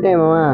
কিটাই মামা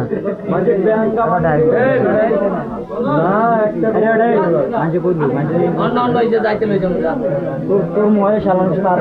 তোর মজা সালান স্টার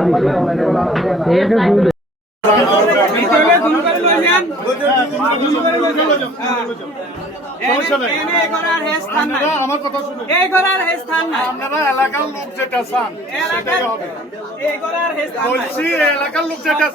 আমার কথা শুনুন, আপনারা এলাকার লোক যেটা চান সেটাই হবে। বলছি এলাকার লোক যেটা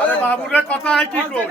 আরে বাবুরের কথা কি কর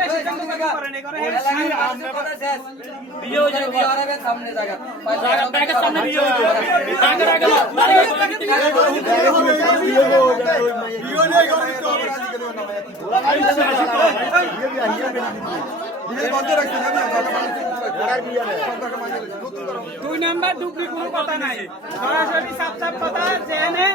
দুই নাম্বার ডুবলি কোনো কথা নাই, সরাসরি সাপ সাপ কথা। জেনে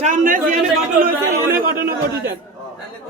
সামনে জেনে ঘটনা হয়েছে, মনে ঘটনা ঘটি যাক।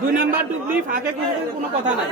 দুই নাম্বার ডুবলি ফাঁকে কোনো কথা নাই।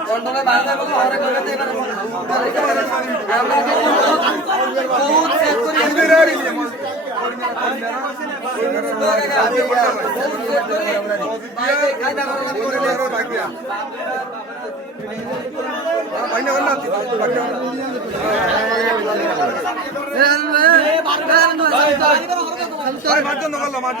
মার্জন